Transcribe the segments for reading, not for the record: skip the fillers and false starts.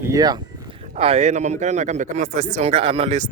Yeah. Na mamukela nakambe kama Xitsonga analyst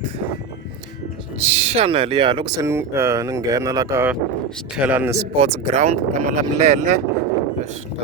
channel ya loko se ni nghena la ka Xitlhelani sports ground ka Malamulele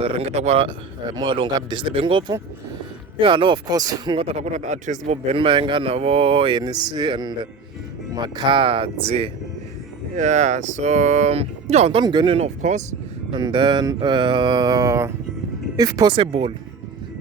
ringeta ku va moya lowu nga disturbe ngopfu. Yeah, no, of course ku nga ta ku ri na artist vo Mayengani na vo Henny C and Makhadzi. Yeah, so yeah, don't get in, of course, and then if possible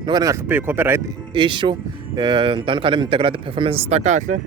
no ka ni nga hluphi copyright issue ni ta ni kha ni mi tekela ti-performances ta kahle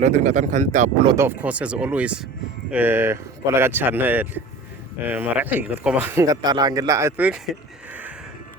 loko ni nga ta ni kha ni ti-upload of course as always kwala ka channel mara ni tikomba nga talangi la I think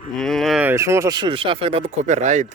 hi swin'wana swa swilo swi affecta ti-copyright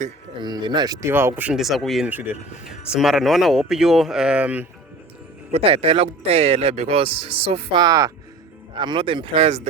hina hi swi tivaka ku swi endlisa ku yini swilo leswi se mara ni vona hope yo ku ta hetelela ku tele because so far I'm not impressed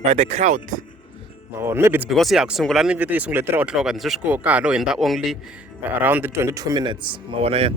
by the crowd. Maybe it's because ya kusungula ni vito yi sungule 3 o'clock and swi ku ka lo hinda only around 22 minutes mavona ya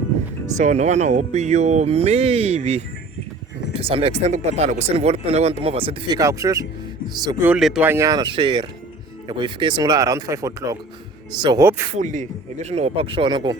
so no vana hope yo maybe to some extent ku patala ku se ni vona timovha se ti fikaka sweswi so ku yo letiwa nyana sweri loko yi fike yi sungula around 5 o'clock so hopefully hi leswi ni hopaka swona ku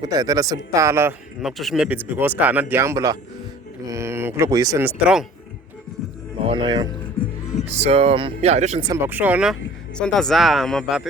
ku ta hetela se ku tala na ku sweswi maybe it's because ka ha na dyambu la ku loko hi hiseni strong mavona ya so yeah leswi ni tshembaka swona so ni ta zama but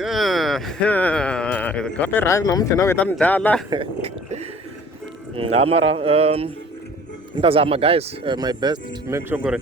copyright namuntlha na wena ni dlala mara ni ta zama guys my best to make sure ku ri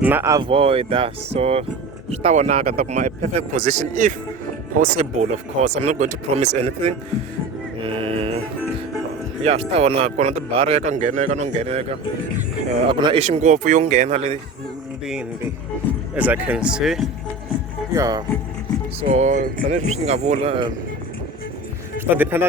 na avoid so swi ta vonaka ta kuma a perfect position if possible. Of course I'm not going to promise anything. Yeah, swi ta vonaka kona tibari ya ka ngheneka no ngheneka a ku na issue ngopfu yo nghena le ndini as I can say. Yeah, so tanihileswi swi nga vula swi ta dependa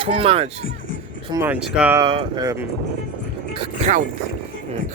too much ka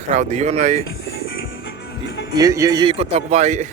crowd yona yi kota ku va yi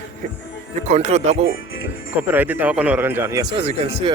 control ta ku copyright ta va kona ri njhani. Yeah, so as you can see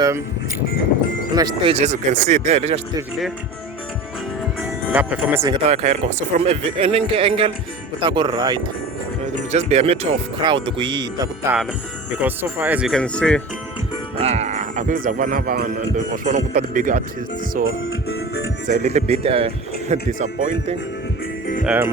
na stage as you can see there leswi stage le la performance yi nga ta va kha yi ri kona so from any angle ku ta ku right it will just be a matter of crowd ku yi ta ku tala because so far as you can see a ku za ku va na vana and wa swona ku ta ti-big artists so it's a little bit disappointing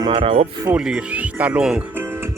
mara hopefully swi ta lunga.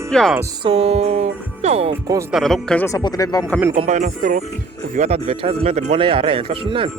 Yeah, so yeah, of course ta rhandza ku khensa support leyi va mi kha mi ni komba yona switirho ku viewa ti-advertisement ni vona ya ha ri henhla swinene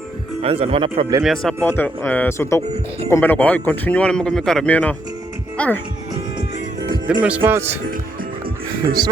a ni za ni va na problem ya support so to kombela ku hayi continue mi karhi mina dimen swi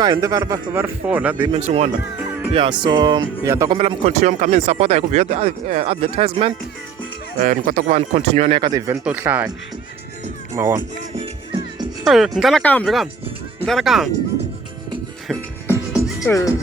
va hinde va ri fola dimen swin'wana yeah so ya ta kombela mi continue mi kha mi ni support hi ku viewa ti-advertisement ni kota ku va ni continue na eka ti-event to hlaya mawona ndlela kambe ndlela kambe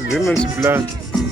dimen swi bla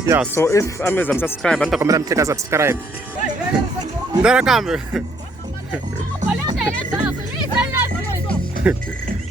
yeah so if ameza mi subscribe a ni ta kombela mi tleka subscribe ndlela kambe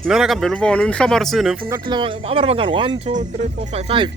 ndlela kambe ni vona ni hlamarisini nga tlula a va ri vangani 1 2 3 4 5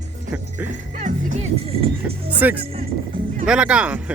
6 ndlela kambe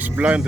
swi blind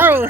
oh